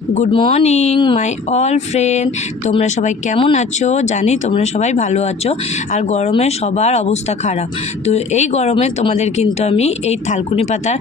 Good morning my all friend, তোমরা সবাই কেমন আছো? জানি তোমরা সবাই ভালো আছো। আর গরমে সবার অবস্থা খারাপ। তো এই গরমে তোমাদের কিন্তু আমি এই থালকুনি পাতার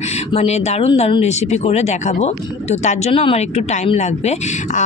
দারুণ দারুণ রেসিপি করে দেখাবো। তো তার জন্য আমার একটু টাইম লাগবে।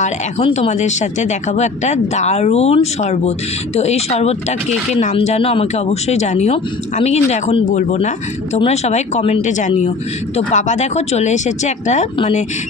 আর এখন তোমাদের সাথে দেখাবো একটা দারুণ শরবত। তো এই শরবতটা কে কে নাম জানো আমাকে অবশ্যই জানিও। আমি কিন্তু এখন বলবো না, তোমরা সবাই কমেন্টে জানিও। তো পাপা দেখো চলে এসেছে একটা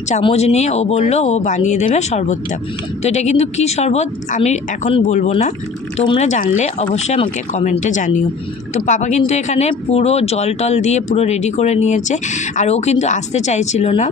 চামচ নিয়ে, ও বললো ও বানিয়ে দেবে শরবতটা। তো এটা কিন্তু কি শরবত আমি এখন বলবো না, তোমরা জানলে অবশ্যই আমাকে কমেন্টে জানিও। তো পাপা কিন্তু এখানে পুরো জল টল দিয়ে পুরো রেডি করে নিয়েছে। আর ও কিন্তু আসতে চাইছিল না,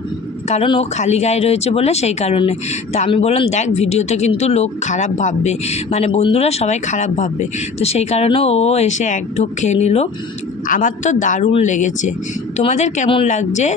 কারণ ও খালি গায়ে রয়েছে বলে, সেই কারণে। তো আমি বললাম দেখ, ভিডিওতে কিন্তু লোক খারাপ ভাববে, বন্ধুরা সবাই খারাপ ভাববে। তো সেই কারণে ও এসে এক ঢোক খেয়ে নিল। আমার তো দারুণ লেগেছে। তোমাদের কেমন লাগছে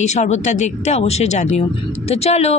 এই শরবতটা দেখতে অবশ্যই জানিও। তো চলো।